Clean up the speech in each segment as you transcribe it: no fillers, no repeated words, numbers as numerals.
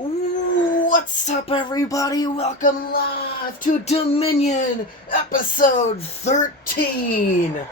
What's up, everybody? Welcome live to Dominion, episode 13.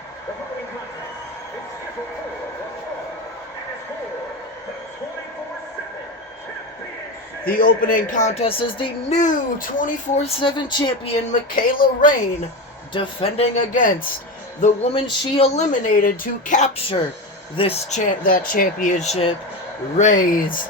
The opening contest is the new 24/7 champion, Michaela Rain, defending against the woman she eliminated to capture that championship, Ray's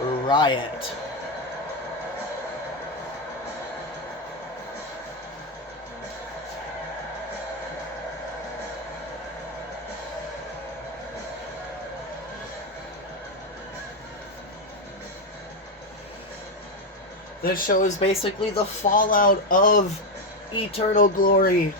Riot. This show is basically the fallout of Eternal Glory.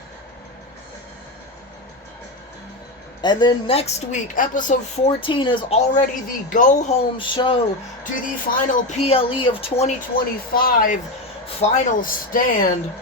And then next week, episode 14 is already the go-home show to the final PLE of 2025 Final Stand.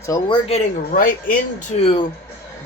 So we're getting right into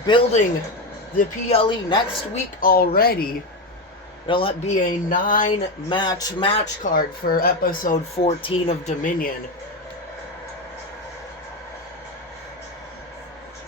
building the PLE next week already. It'll be a 9-match match card for episode 14 of Dominion.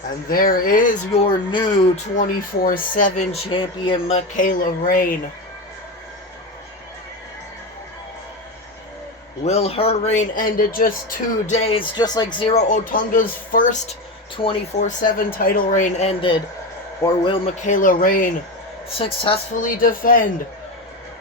And there is your new 24/7 champion, Michaela Rain. Will her reign end at just 2 days, just like Zero Otunga's first 24/7 title reign ended? Or will Michaela Rain successfully defend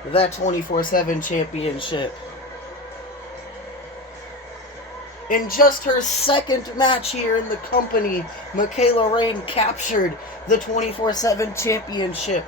that 24/7 championship? In just her second match here in the company, Michaela Rain captured the 24/7 championship.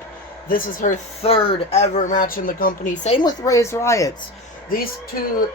This is her third ever match in the company. Same with Ray's Riots. These two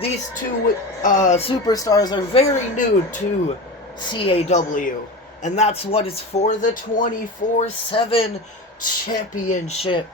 superstars are very new to CAW. And that's what is for the 24/7 championship.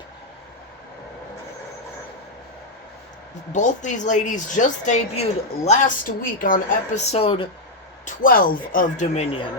Both these ladies just debuted last week on episode 12 of Dominion.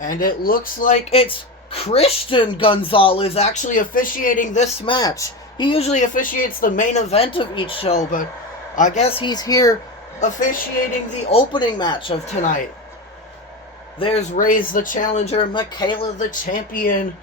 And it looks like it's Christian Gonzalez actually officiating this match. He usually officiates the main event of each show, but I guess he's here officiating the opening match of tonight. There's Ray's the challenger, Michaela the champion,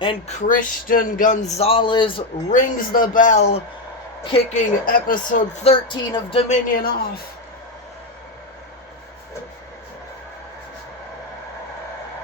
and Christian Gonzalez rings the bell, kicking episode 13 of Dominion off.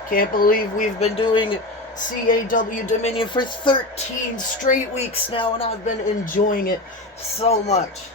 Can't believe we've been doing CAW Dominion for 13 straight weeks now, and I've been enjoying it so much.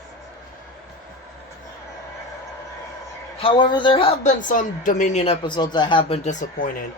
However, there have been some Dominion episodes that have been disappointing.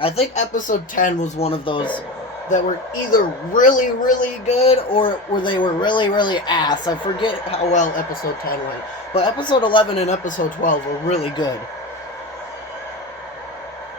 I think episode 10 was one of those that were either really, really good or they were really, really ass. I forget how well episode 10 went. But episode 11 and episode 12 were really good.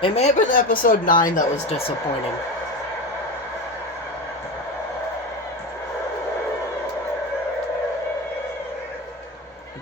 It may have been episode 9 that was disappointing.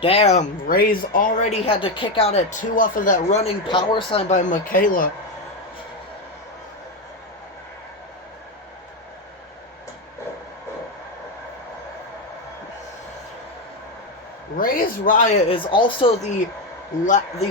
Damn, Ray's already had to kick out at 2 off of that running power sign by Michaela. Ray's Riot is also the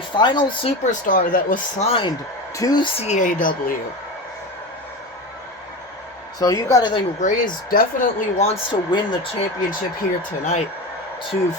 final superstar that was signed to CAW. So you gotta think Ray's definitely wants to win the championship here tonight to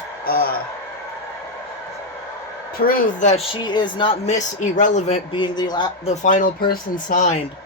prove that she is not Miss Irrelevant, being the final person signed.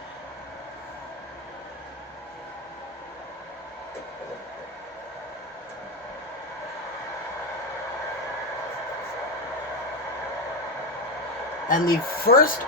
And the first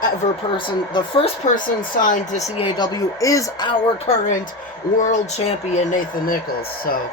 person signed to CAW is our current world champion, Nathan Nichols. So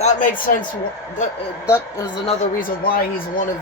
that makes sense. That is another reason why he's one of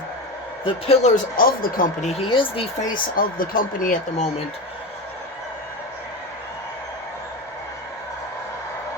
the pillars of the company. He is the face of the company at the moment.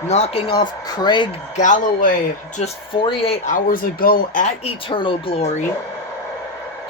Knocking off Craig Galloway just 48 hours ago at Eternal Glory.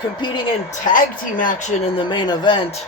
Competing in tag team action in the main event.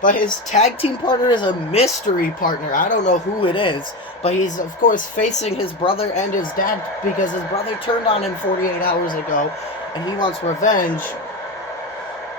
But his tag team partner is a mystery partner. I don't know who it is. But he's, of course, facing his brother and his dad because his brother turned on him 48 hours ago. And he wants revenge.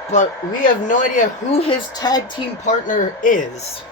But we have no idea who his tag team partner is.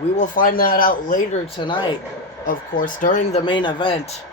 We will find that out later tonight, of course, during the main event.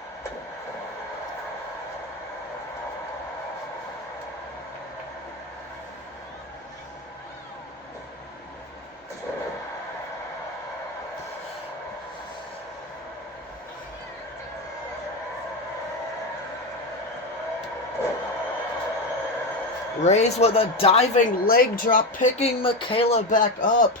Reyes with a diving leg drop, picking Michaela back up.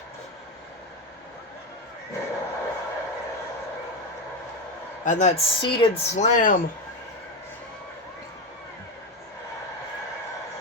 And that seated slam.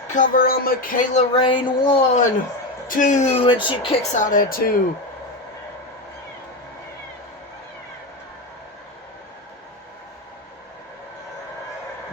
Cover on Michaela Rain. 1, 2, and she kicks out at 2.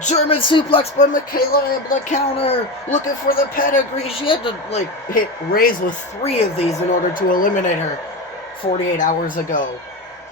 German suplex, but Michaela able to counter. Looking for the pedigree. She had to, hit Reyes with 3 of these in order to eliminate her 48 hours ago.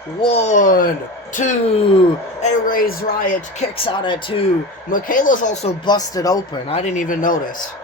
1, 2, and Reyes Riot kicks out at 2. Michaela's also busted open. I didn't even notice.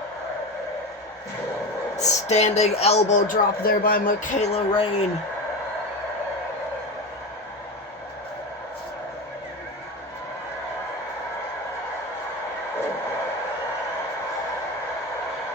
Standing elbow drop there by Michaela Rain.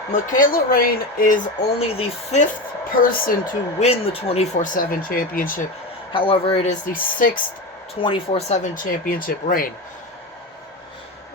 Michaela Rain is only the 5th person to win the 24/7 championship. However, it is the 6th 24/7 championship reign.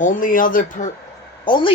Only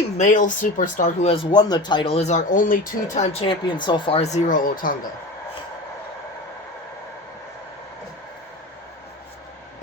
male superstar who has won the title is our only 2-time champion so far, Zero Otunga.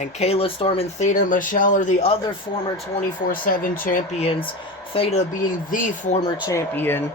And Kayla Storm and Theta Michelle are the other former 24/7 champions. Theta being the former champion.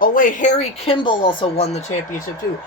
Oh wait, Harry Kimball also won the championship too.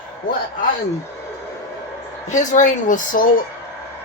His reign was so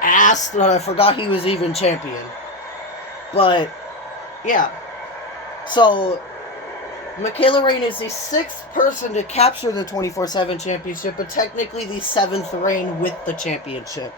ass that I forgot he was even champion. But, yeah. So, Michaela Rain is the 6th person to capture the 24/7 championship, but technically the 7th reign with the championship.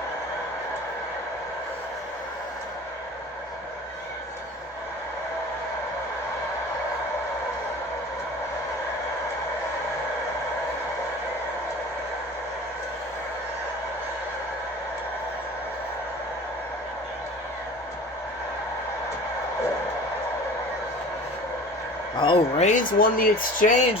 Oh, Reyes won the exchange.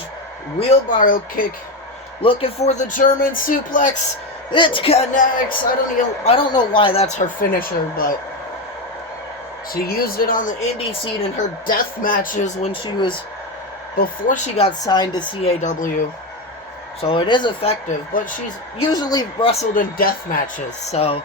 Wheelbarrow kick. Looking for the German suplex. It connects. I don't know why that's her finisher, but she used it on the indie scene in her death matches before she got signed to CAW. So it is effective, but she's usually wrestled in death matches, so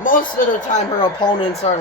most of the time her opponents are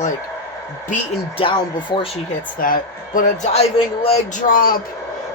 beaten down before she hits that. But a diving leg drop.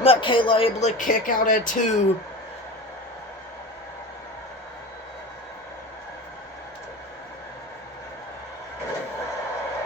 Michaela able to kick out at 2.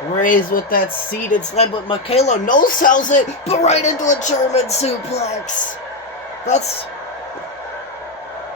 Reyes with that seated slam, but Michaela no-sells it, but right into a German suplex.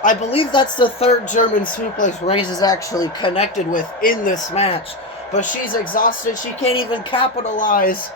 I believe that's the 3rd German suplex Reyes is actually connected with in this match. But she's exhausted. She can't even capitalize.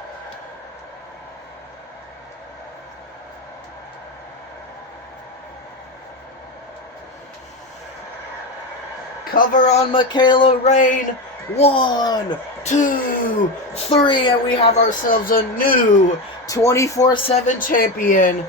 Cover on Michaela Rain. 1, 2, 3, and we have ourselves a new 24/7 champion,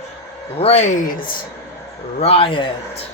Ray's Riot.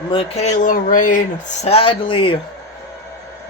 Michaela Rain sadly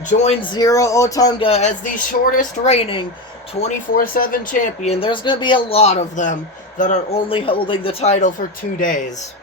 joins Zero Otunga as the shortest reigning 24/7 champion. There's going to be a lot of them that are only holding the title for 2 days.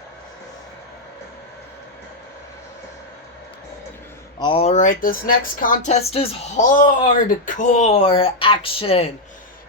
Alright, this next contest is hardcore action.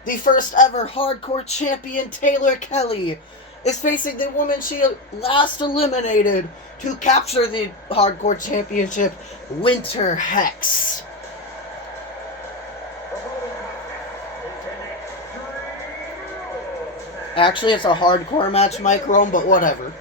The first ever hardcore champion, Taylor Kelly, is facing the woman she last eliminated to capture the hardcore championship, Winter Hex. Actually, it's a hardcore match, Mike Rome, but whatever.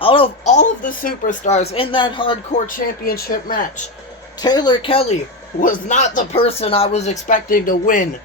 Out of all of the superstars in that hardcore championship match, Taylor Kelly was not the person I was expecting to win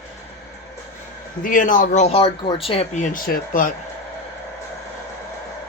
the inaugural hardcore championship, but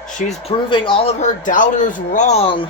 she's proving all of her doubters wrong.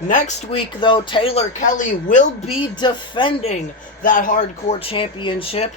Next week, though, Taylor Kelly will be defending that hardcore championship,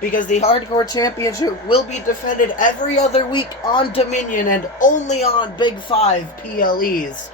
because the hardcore championship will be defended every other week on Dominion and only on Big 5 PLEs,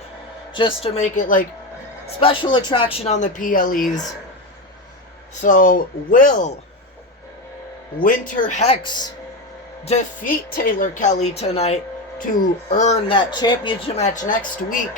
just to make it like special attraction on the PLEs. So will Winter Hex defeat Taylor Kelly tonight to earn that championship match next week?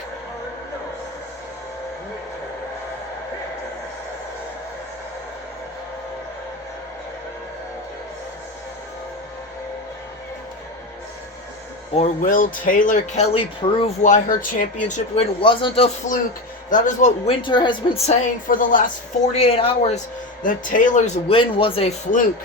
Or will Taylor Kelly prove why her championship win wasn't a fluke? That is what Winter has been saying for the last 48 hours, that Taylor's win was a fluke.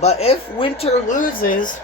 But if Winter loses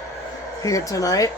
here tonight,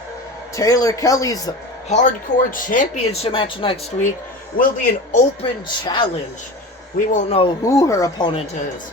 Taylor Kelly's hardcore championship match next week will be an open challenge. We won't know who her opponent is.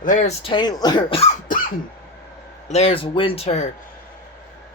There's Taylor. There's Winter.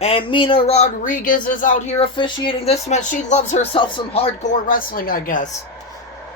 And Mina Rodriguez is out here officiating this match. She loves herself some hardcore wrestling, I guess.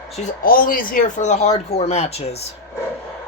She's always here for the hardcore matches.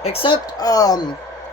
Except,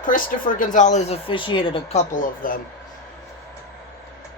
Christopher Gonzalez officiated a couple of them.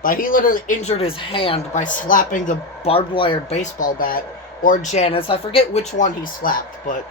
But he literally injured his hand by slapping the barbed wire baseball bat. Or Janice, I forget which one he slapped, but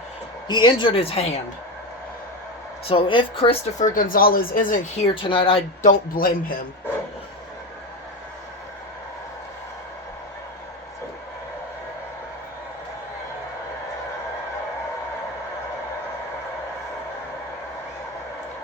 he injured his hand. So if Christopher Gonzalez isn't here tonight, I don't blame him.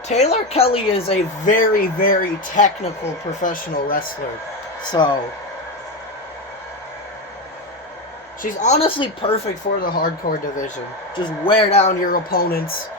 Taylor Kelly is a very, very technical professional wrestler, so she's honestly perfect for the hardcore division. Just wear down your opponents.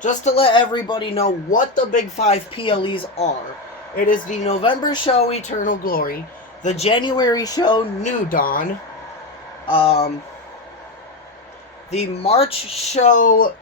Just to let everybody know what the Big 5 PLEs are. It is the November show, Eternal Glory. The January show, New Dawn. The March show,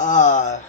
I'm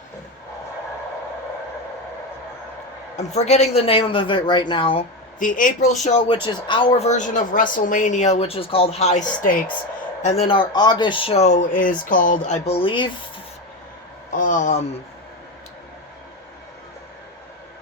forgetting the name of it right now. The April show, which is our version of WrestleMania, which is called High Stakes. And then our August show is called, I believe,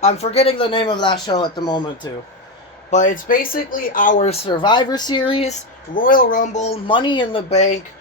I'm forgetting the name of that show at the moment, too. But it's basically our Survivor Series, Royal Rumble, Money in the Bank,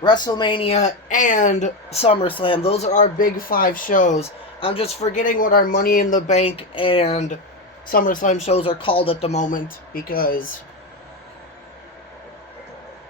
WrestleMania, and SummerSlam. Those are our big 5 shows. I'm just forgetting what our Money in the Bank and SummerSlam shows are called at the moment because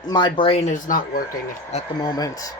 my brain is not working at the moment.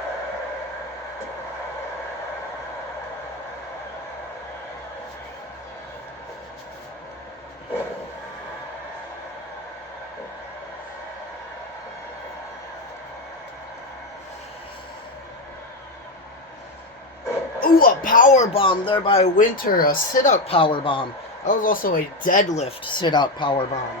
Ooh, a power bomb there by Winter, a sit-up power bomb. That was also a deadlift sit-up power bomb.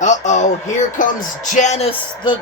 Uh-oh, here comes Janice, the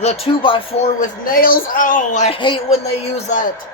2x4 with nails. Oh, I hate when they use that.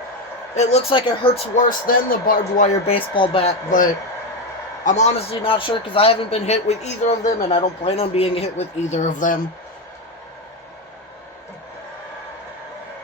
It looks like it hurts worse than the barbed wire baseball bat, but I'm honestly not sure because I haven't been hit with either of them, and I don't plan on being hit with either of them.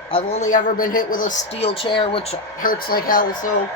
I've only ever been hit with a steel chair, which hurts like hell, so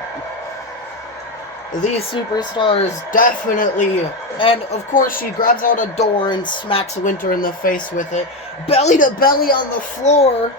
these superstars definitely. And of course, she grabs out a door and smacks Winter in the face with it. Belly to belly on the floor.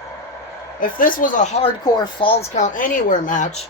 If this was a hardcore Falls Count Anywhere match,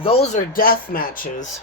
those are death matches.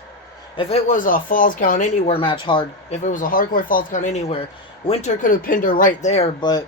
If it was a Falls Count Anywhere match, if it was a hardcore Falls Count Anywhere, Winter could have pinned her right there, but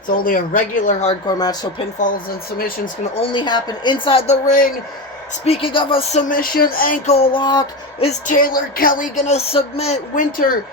it's only a regular hardcore match, so pinfalls and submissions can only happen inside the ring. Speaking of a submission ankle lock, is Taylor Kelly gonna submit Winter?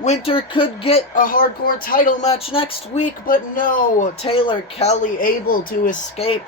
Winter could get a hardcore title match next week, but no. Taylor Kelly able to escape,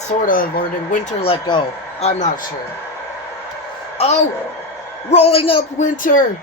sort of, or did Winter let go? I'm not sure. Oh! Rolling up Winter!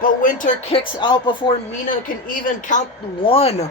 But Winter kicks out before Mina can even count 1.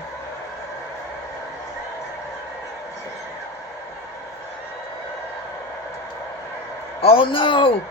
Oh no!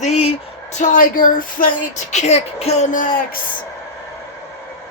The Tiger Feint kick connects!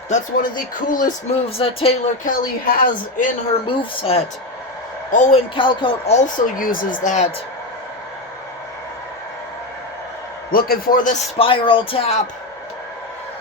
That's one of the coolest moves that Taylor Kelly has in her moveset. Owen Calcote also uses that. Looking for the spiral tap.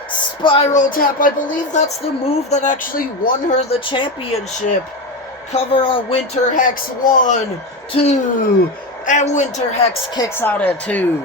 Spiral tap, I believe that's the move that actually won her the championship. Cover on Winter Hex, 1, 2, and Winter Hex kicks out at 2.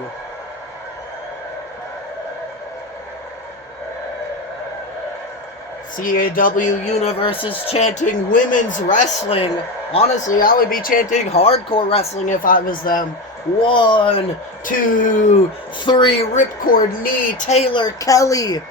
CAW Universe is chanting women's wrestling. Honestly, I would be chanting hardcore wrestling if I was them. 1, 2, 3, ripcord knee, Taylor Kelly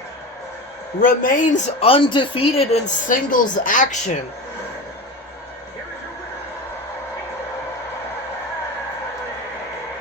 remains undefeated in singles action.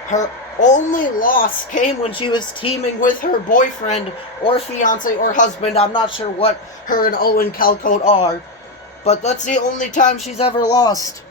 Her only loss came when she was teaming with her boyfriend or fiance or husband. I'm not sure what her and Owen Calcote are, but that's the only time she's ever lost.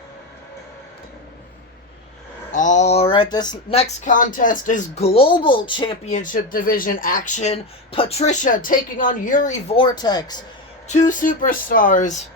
Alright, this next contest is Global Championship Division action. Patricia taking on Yuri Vortex. 2 superstars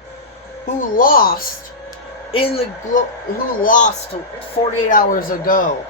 who lost 48 hours ago.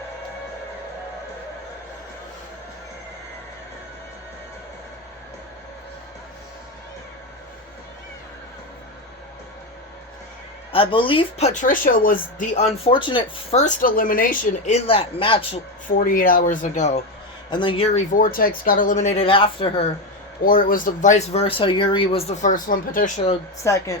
I believe Patricia was the unfortunate first elimination in that match 48 hours ago. And then Yuri Vortex got eliminated after her. Or it was the vice versa. Yuri was the first one, Patricia second.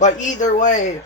But either way,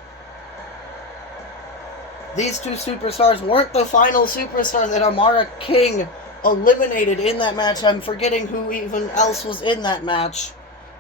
these 2 superstars weren't the final superstar that Amara King eliminated in that match. I'm forgetting who even else was in that match.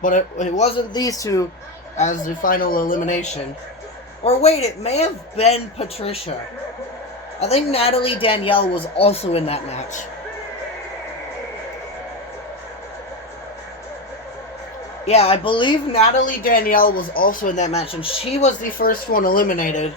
But it wasn't these 2 as the final elimination. Or wait, it may have been Patricia. I think Natalie Danielle was also in that match. Yeah, I believe Natalie Danielle was also in that match, and she was the first one eliminated.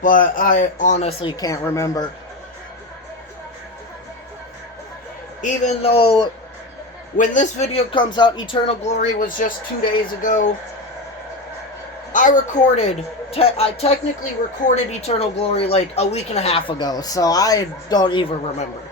But I honestly can't remember. Even though, when this video comes out, Eternal Glory was just 2 days ago. I technically recorded Eternal Glory like a week and a half ago, so I don't even remember.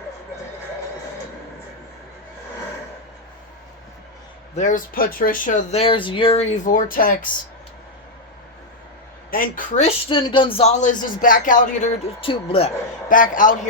There's Patricia, there's Yuri Vortex. And Christian Gonzalez is back out here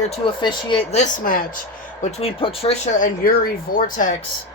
to officiate this match between Patricia and Yuri Vortex.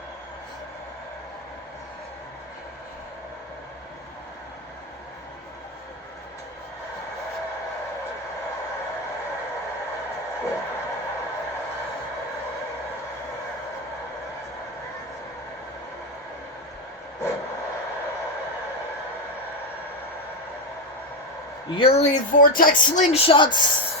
Yuri Vortex slingshots.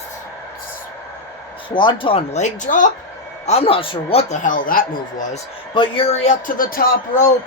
Swanton leg drop? I'm not sure what the hell that move was, but Yuri up to the top rope.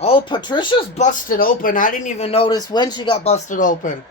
Oh, Patricia's busted open. I didn't even notice when she got busted open.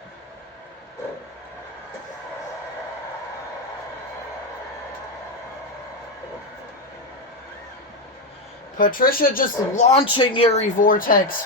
Patricia just launching Yuri Vortex.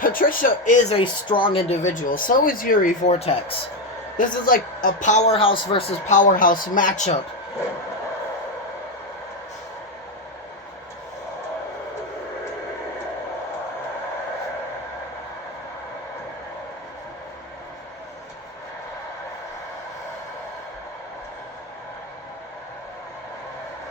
Patricia is a strong individual. So is Yuri Vortex. This is like a powerhouse versus powerhouse matchup.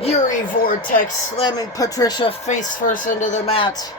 Yuri Vortex slamming Patricia face first into the mat.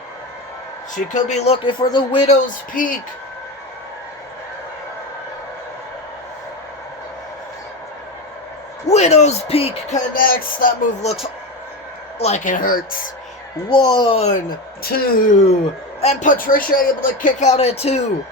She could be looking for the Widow's Peak. Widow's Peak connects. That move looks like it hurts. 1, 2. And Patricia able to kick out at 2.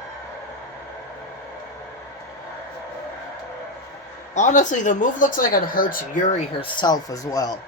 Honestly, the move looks like it hurts Yuri herself as well.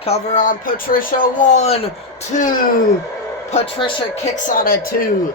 Cover on Patricia. 1, 2. Patricia kicks out at 2.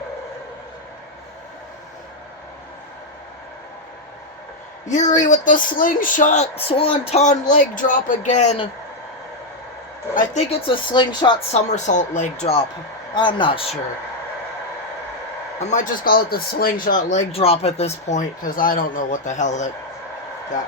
Yuri with the slingshot swanton leg drop again. I think it's a slingshot somersault leg drop. I'm not sure. I might just call it the slingshot leg drop at this point, because I don't know what the hell that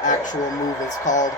actual move is called.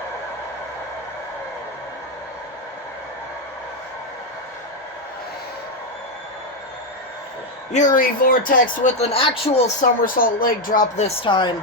Yuri Vortex with an actual somersault leg drop this time.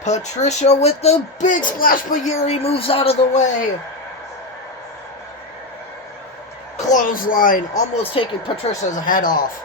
Patricia with the big splash, but Yuri moves out of the way. Clothesline, almost taking Patricia's head off.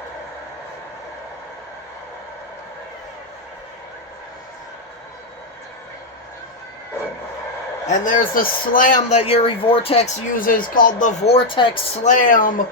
And there's the slam that Yuri Vortex uses, called the Vortex Slam.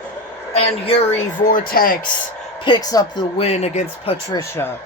And Yuri Vortex picks up the win against Patricia.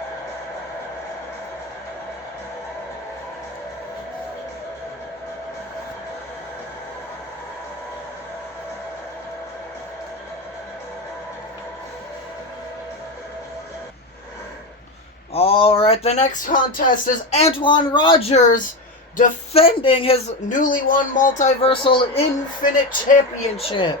Alright, the next contest is Antoine Rogers defending his newly won Multiversal Infinite Championship.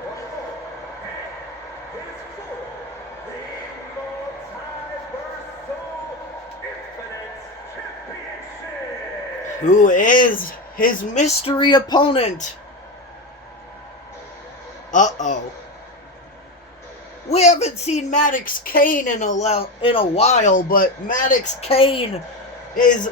Who is his mystery opponent? Uh-oh. We haven't seen Maddox Kane in a while, but Maddox Kane is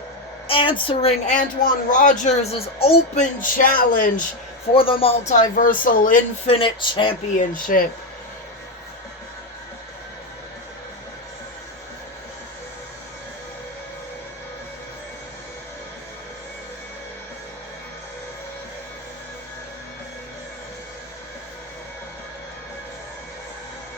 answering Antoine Rogers' open challenge for the Multiversal Infinite Championship.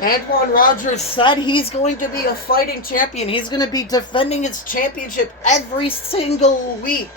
Antoine Rogers said he's going to be a fighting champion. He's going to be defending his championship every single week.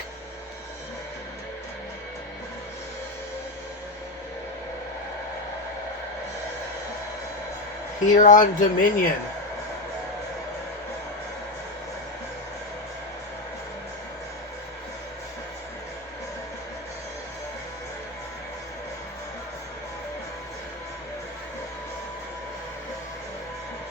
Here on Dominion.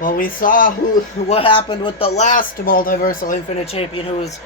Well, we saw what happened with the last Multiversal Infinite Champion, who was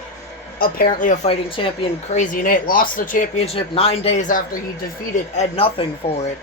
apparently a fighting champion. Crazy Nate lost the championship 9 days after he defeated Ed Nothing for it.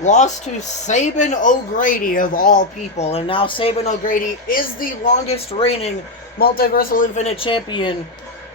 Lost to Sabin O'Grady of all people, and now Sabin O'Grady is the longest reigning Multiversal Infinite Champion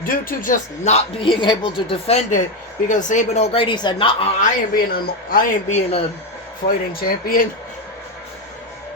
due to just not being able to defend it, because Sabin O'Grady said, "Nah, I ain't being a fighting champion."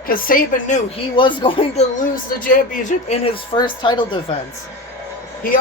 Because Sabin knew he was going to lose the championship in his first title defense. He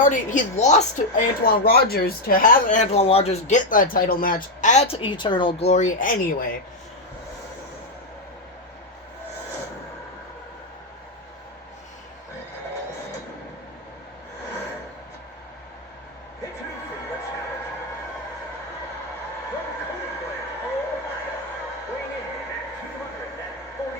lost to Antoine Rogers to have Antoine Rogers get that title match at Eternal Glory anyway.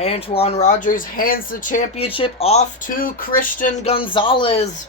Antoine Rogers hands the championship off to Christian Gonzalez.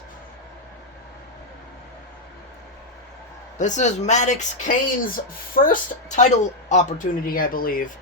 This is Maddox Kane's first title opportunity, I believe.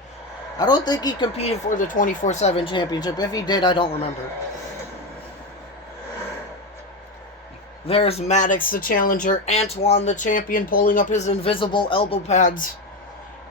I don't think he competed for the 24/7 championship. If he did, I don't remember. There's Maddox, the challenger. Antoine, the champion, pulling up his invisible elbow pads.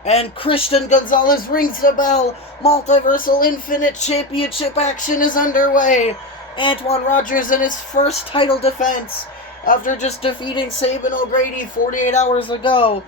And Christian Gonzalez rings the bell. Multiversal Infinite Championship action is underway. Antoine Rogers in his first title defense after just defeating Sabin O'Grady 48 hours ago.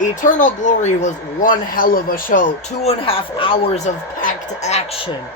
Eternal Glory was one hell of a show. 2.5 hours of packed action.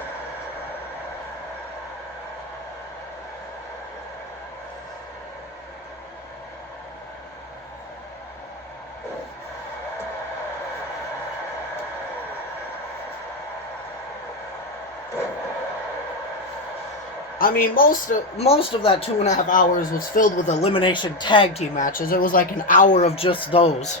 I mean, most of that 2.5 hours was filled with elimination tag team matches. It was like an hour of just those.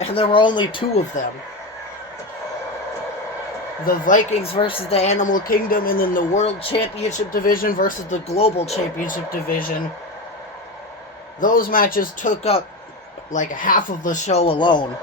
And there were only 2 of them. The Vikings versus the Animal Kingdom, and then the World Championship Division versus the Global Championship Division. Those matches took up like half of the show alone.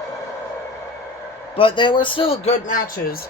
But they were still good matches.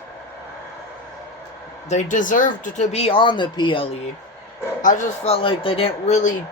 They deserved to be on the PLE. I just felt like they didn't really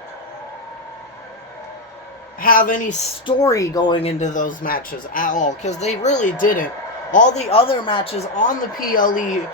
have any story going into those matches at all, because they really didn't. All the other matches on the PLE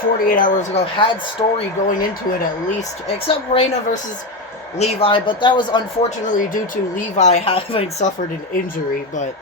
48 hours ago had story going into it at least, except Reina versus Levi, but that was unfortunately due to Levi having suffered an injury, but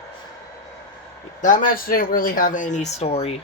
that match didn't really have any story.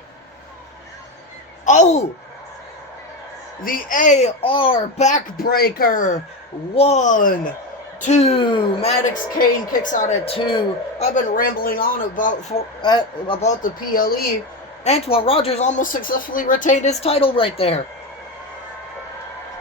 Oh! The AR backbreaker! 1, 2. Maddox Kane kicks out at 2. I've been rambling on about the PLE. Antoine Rogers almost successfully retained his title right there.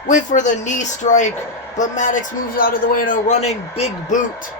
Wait for the knee strike, but Maddox moves out of the way in a running big boot.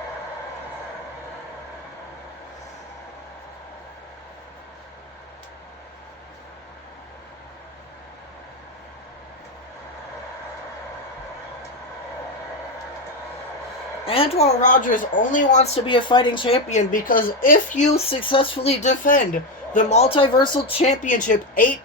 Antoine Rogers only wants to be a fighting champion because if you successfully defend the Multiversal Championship 6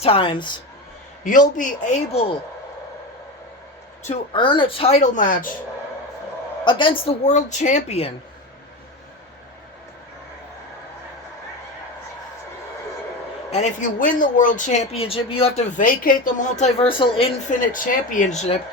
times, you'll be able to earn a title match against the world champion. And if you win the world championship, you have to vacate the Multiversal Infinite Championship.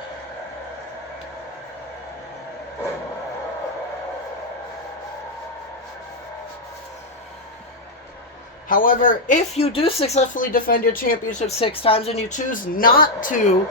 However, if you do successfully defend your championship 6 times and you choose not to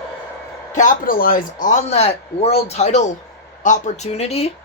capitalize on that world title opportunity,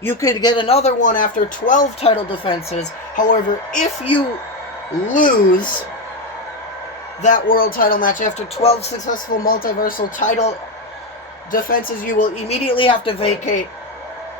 you could get another one after 12 title defenses. However, if you lose that world title match after 12 successful multiversal title defenses, you will immediately have to vacate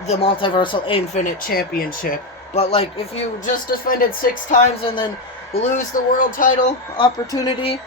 the Multiversal Infinite Championship. But, like, if you just defend it 6 times and then lose the world title opportunity,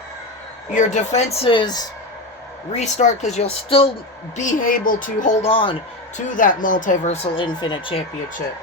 your defenses restart because you'll still be able to hold on to that Multiversal Infinite Championship.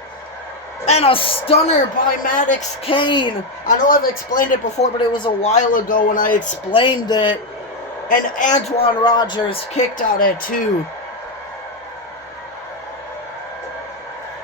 And a stunner by Maddox Kane. I know I've explained it before, but it was a while ago when I explained it. And Antoine Rogers kicked out at 2.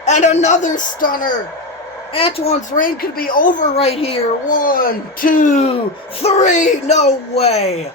And another stunner. Antoine's reign could be over right here. 1, 2, 3. No way.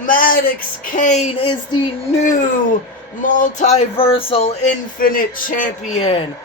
Maddox Kane is the new Multiversal Infinite Champion.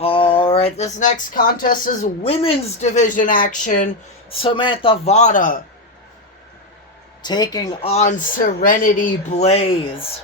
Alright, this next contest is women's division action. Samantha Vada taking on Serenity Blaze.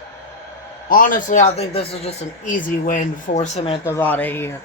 Honestly, I think this is just an easy win for Samantha Vada here.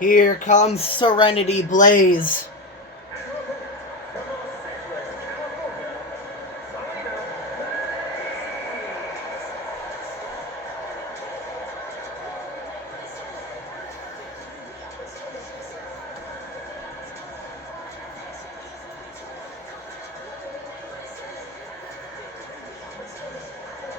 Here comes Serenity Blaze.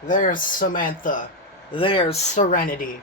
There's Samantha. There's Serenity.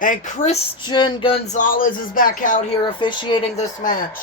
And Christian Gonzalez is back out here officiating this match.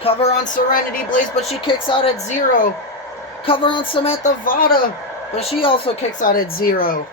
Cover on Serenity Blaze, but she kicks out at 0. Cover on Samantha Vada, but she also kicks out at 0.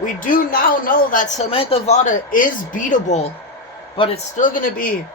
We do now know that Samantha Vada is beatable, but it's still going to be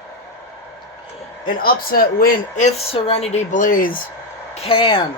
an upset win if Serenity Blaze can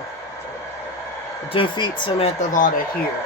defeat Samantha Vada here.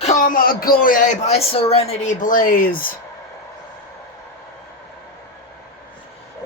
Kamagoye by Serenity Blaze.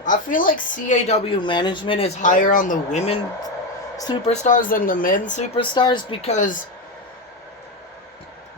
I feel like CAW management is higher on the women superstars than the men superstars because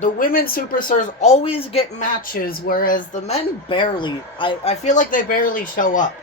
the women superstars always get matches, whereas the men barely. I feel like they barely show up.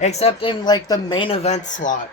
Except in, like, the main event slot.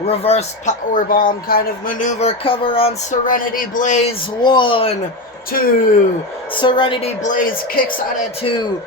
Reverse powerbomb kind of maneuver. Cover on Serenity Blaze. 1, 2. Serenity Blaze kicks out at 2.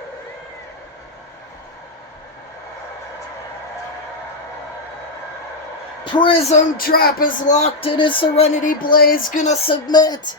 Prism Trap is locked in. Is Serenity Blaze gonna submit?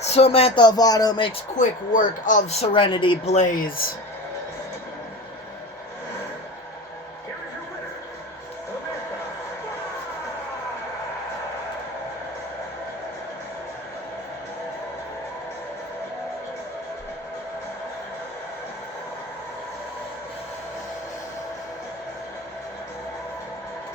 Samantha Vada makes quick work of Serenity Blaze.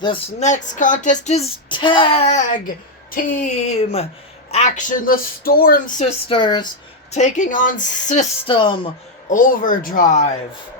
This next contest is Tag Team Action. The Storm Sisters taking on System Overdrive.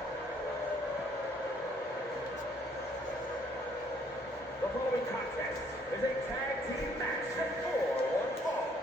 The following contest is a tag team match set for one fall.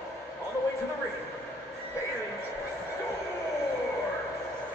On the way to the ring, Bailey Storm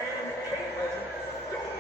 and Caitlin Storm.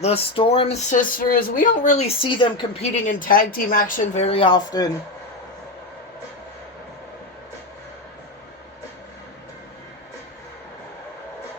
The Storm Sisters, we don't really see them competing in tag team action very often.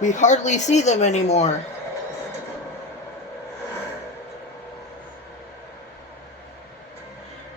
We hardly see them anymore.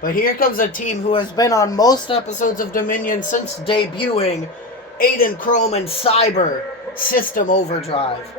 But here comes a team who has been on most episodes of Dominion since debuting. Aiden Chrome and Cyber, System Overdrive.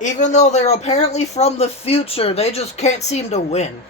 Even though they're apparently from the future, they just can't seem to win.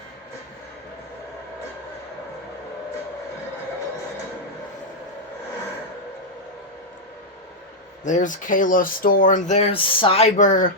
There's Kayla Storm, there's Cyber.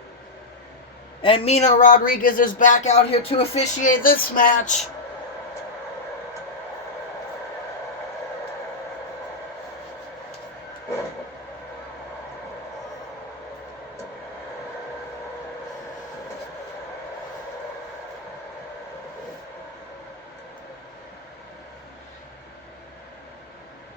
And Mina Rodriguez is back out here to officiate this match.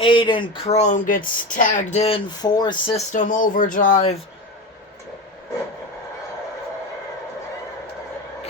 Aiden Chrome gets tagged in for System Overdrive.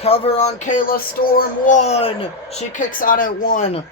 Cover on Kayla Storm. 1. She kicks out at 1.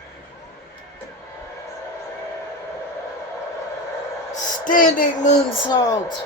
Standing moonsault.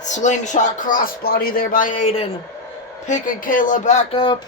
Slingshot crossbody there by Aiden. Picking Kayla back up.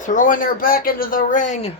Throwing her back into the ring.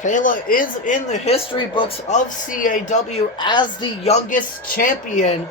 Kayla is in the history books of CAW as the youngest champion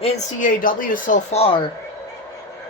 in CAW so far.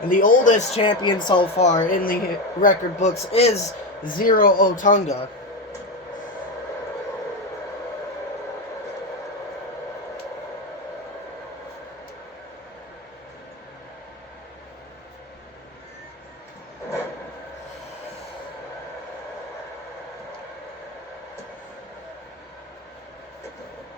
And the oldest champion so far in the record books is Zero Otunga.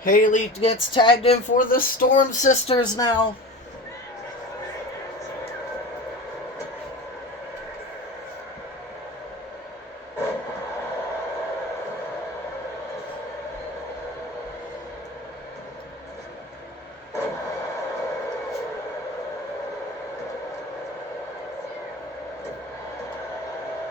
Haley gets tagged in for the Storm Sisters now.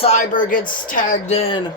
Cyber gets tagged in.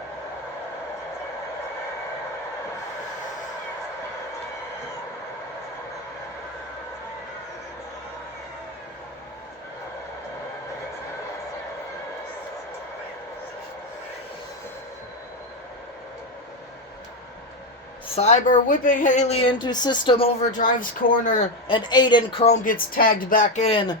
Cyber whipping Haley into System Overdrive's corner, and Aiden Chrome gets tagged back in.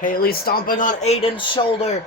Haley stomping on Aiden's shoulder.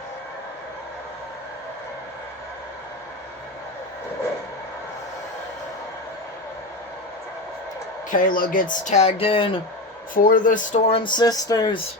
Kayla gets tagged in for the Storm Sisters.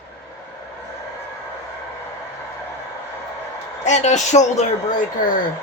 And a shoulder breaker.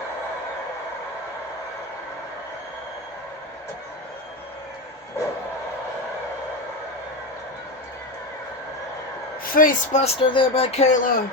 Face buster there by Kayla.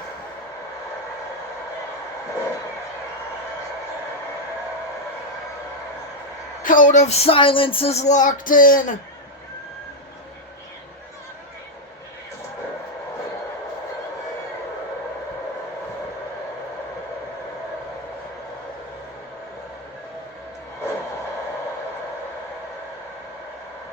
Code of Silence is locked in.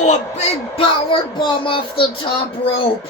Oh, a big power bomb off the top rope.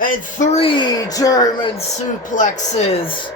And 3 German suplexes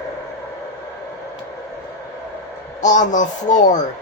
on the floor.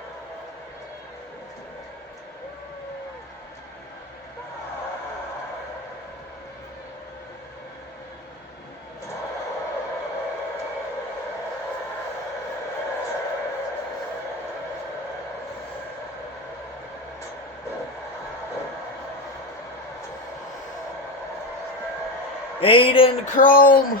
Aiden Chrome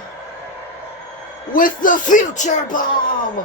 with the future bomb.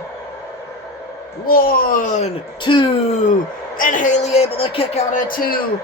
1, 2, and Haley able to kick out at 2.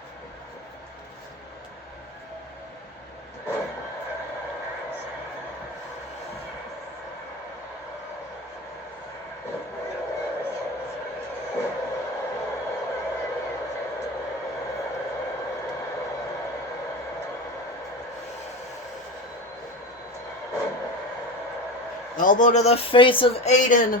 Elbow to the face of Aiden.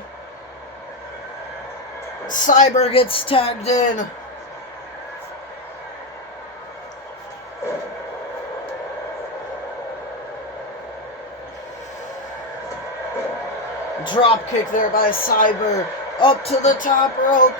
Cyber gets tagged in. Drop kick there by Cyber. Up to the top rope.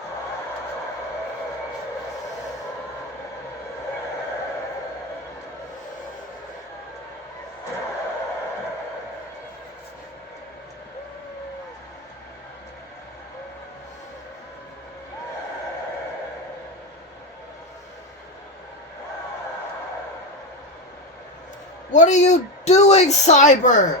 What are you doing, Cyber?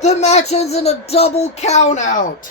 The match ends in a double countout.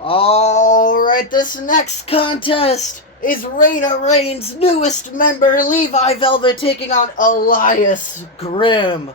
Alright, this next contest is Reina Reigns' newest member, Levi Velvet, taking on Elias Grimm.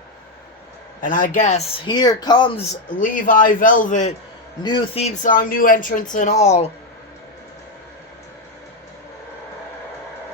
And I guess here comes Levi Velvet. New theme song, new entrance and all.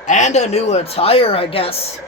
And a new attire, I guess.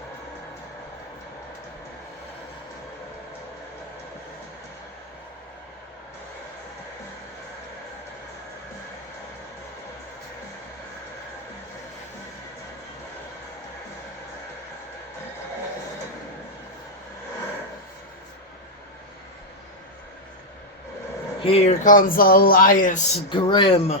Here comes Elias Grimm.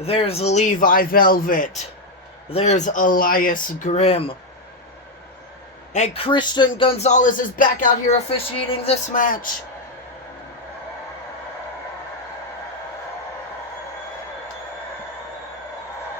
There's Levi Velvet. There's Elias Grimm. And Christian Gonzalez is back out here officiating this match.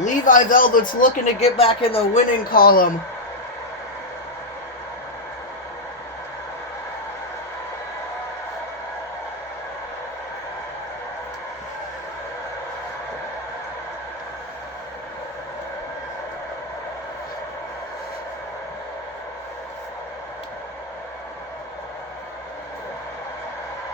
Levi Velvet's looking to get back in the winning column.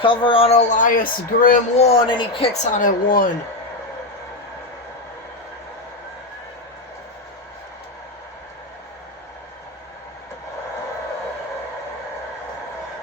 Cover on Elias Grimm, 1, and he kicks out at 1.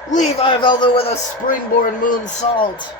Levi Velvet with a springboard moonsault.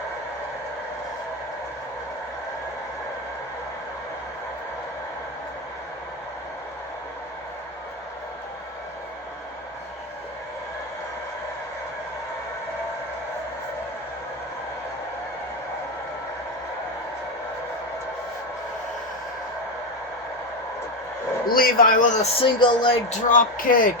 Levi with a single leg drop kick.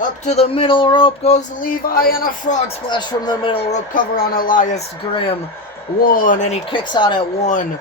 Up to the middle rope goes Levi, and a frog splash from the middle rope. Cover on Elias Grimm. 1, and he kicks out at 1.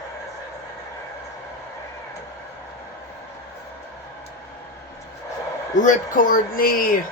Ripcord knee.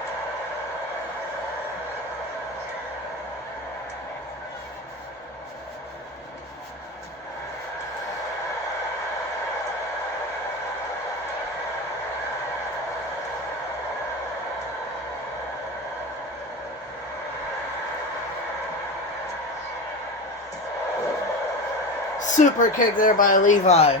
super kick there by Levi.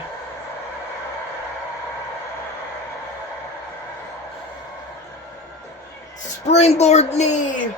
Springboard knee.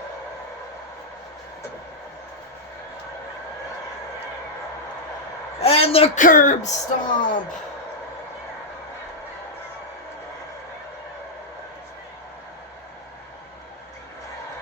And the curb stomp.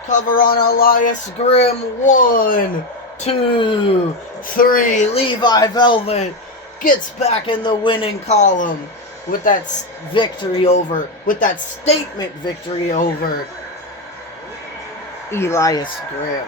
Cover on Elias Grimm. 1, 2, 3. Levi Velvet gets back in the winning column with that statement victory over Elias Grimm.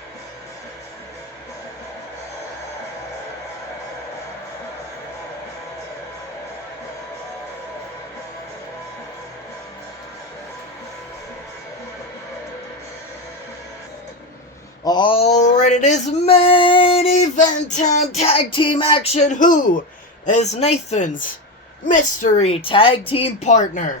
Alright, it is main event time, tag team action. Who is Nathan's mystery tag team partner?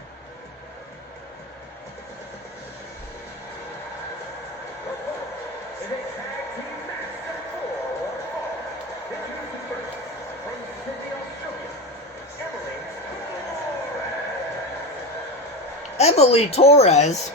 Emily Torres.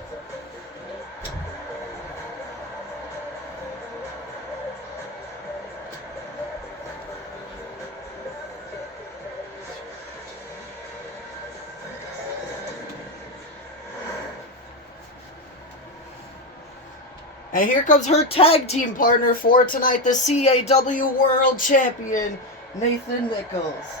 And here comes her tag team partner for tonight, the CAW World Champion, Nathan Nichols.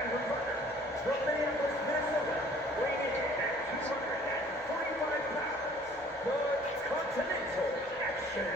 And her partner, from Minneapolis, Minnesota, weighing in at 245 pounds, the Continental Action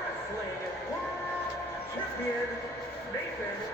Wrestling World Champion, Nathan Nichols.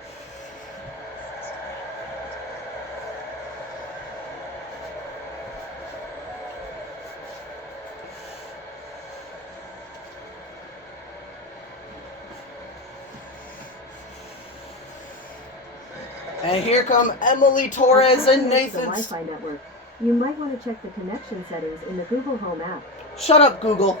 And here come Emily Torres and The Nathan. Wi-Fi network. You might want to check the connection settings in the Google Home app. Shut up, Google.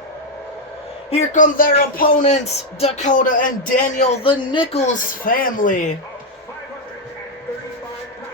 Here come their opponents, Dakota and Daniel, the Nichols family. 535 pounds,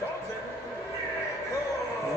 Dalton Nichols and Daniel Nichols.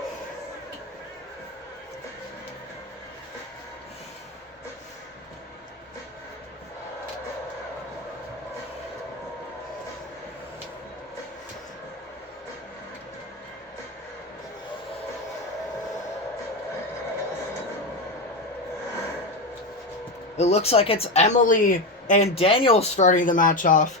It looks like it's Emily and Daniel starting the match off.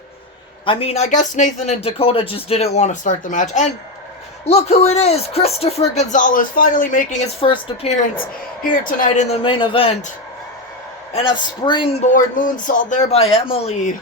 I mean, I guess Nathan and Dakota just didn't want to start the match. And look who it is! Christopher Gonzalez finally making his first appearance here tonight in the main event. And a springboard moonsault there by Emily.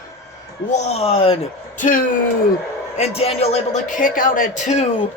1, 2, and Daniel able to kick out at 2.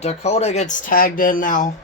Dakota gets tagged in now.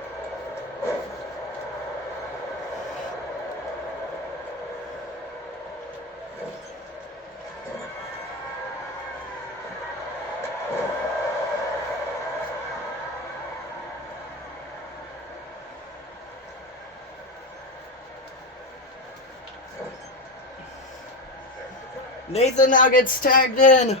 Nathan now gets tagged in.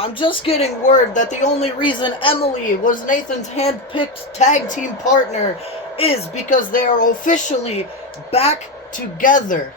I'm just getting word that the only reason Emily was Nathan's hand-picked tag team partner is because they are officially back together.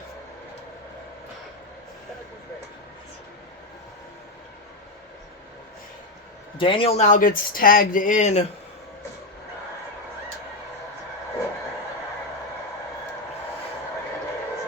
Daniel now gets tagged in.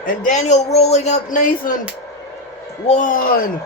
And Daniel rolling up Nathan. 1.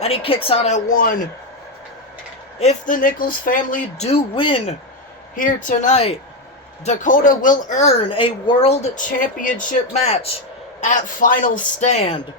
And he kicks out at 1. If the Nichols family do win here tonight, Dakota will earn a World Championship match at Final Stand.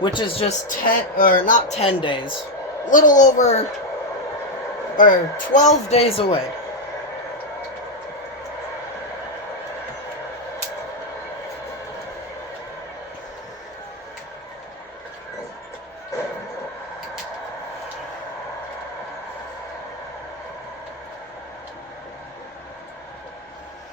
Which is just 10 days. Little over, 12 days away.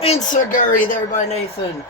Insaguri there by Nathan.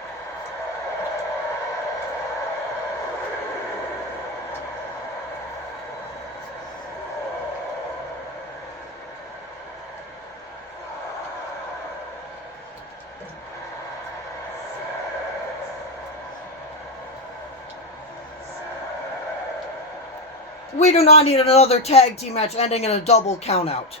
We do not need another tag team match ending in a double countout.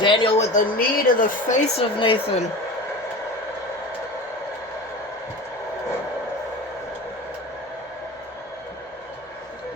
Daniel with a knee to the face of Nathan.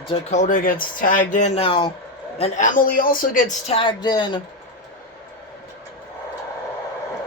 Dakota gets tagged in now. And Emily also gets tagged in.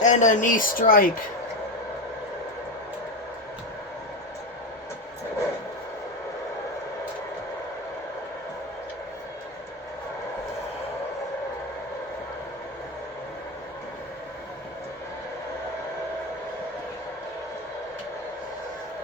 And a knee strike.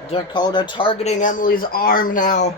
Dakota targeting Emily's arm now.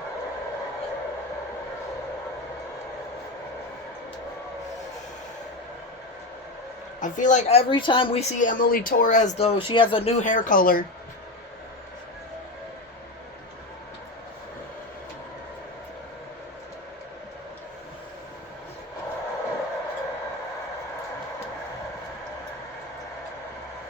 I feel like every time we see Emily Torres, though, she has a new hair color.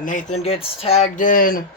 Nathan gets tagged in.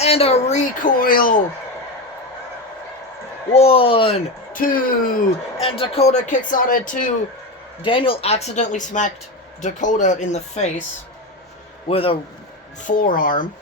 And a recoil. 1, 2, and Dakota kicks out at 2. Daniel accidentally smacked Dakota in the face with a forearm,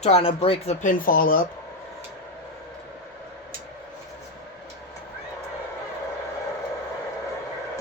trying to break the pinfall up.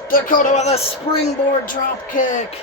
Dakota with a springboard drop kick.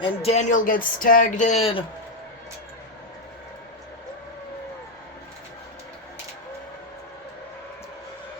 And Daniel gets tagged in.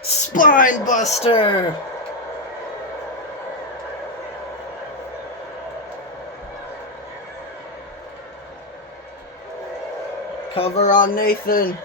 Spine buster. Cover on Nathan.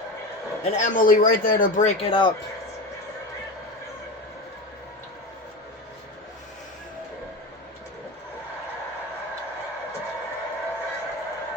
And Emily right there to break it up.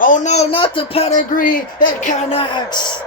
Oh no, not the pedigree! It connects!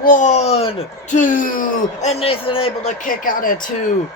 1, 2, and Nathan able to kick out at 2.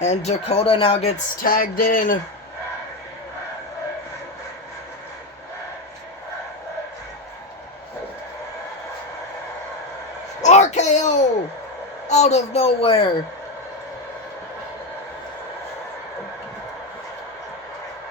And Dakota now gets tagged in. RKO! Out of nowhere.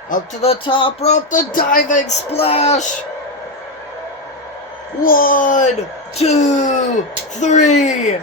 Up to the top rope, the diving splash. 1, 2, 3.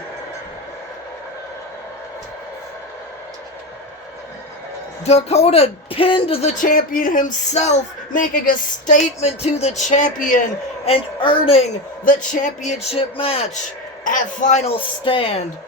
Dakota pinned the champion himself, making a statement to the champion and earning the championship match at Final Stand,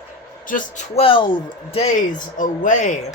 just 12 days away.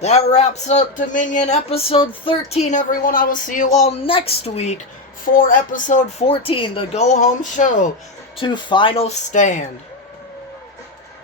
That wraps up Dominion episode 13, everyone. I will see you all next week for episode 14, the go-home show to Final Stand.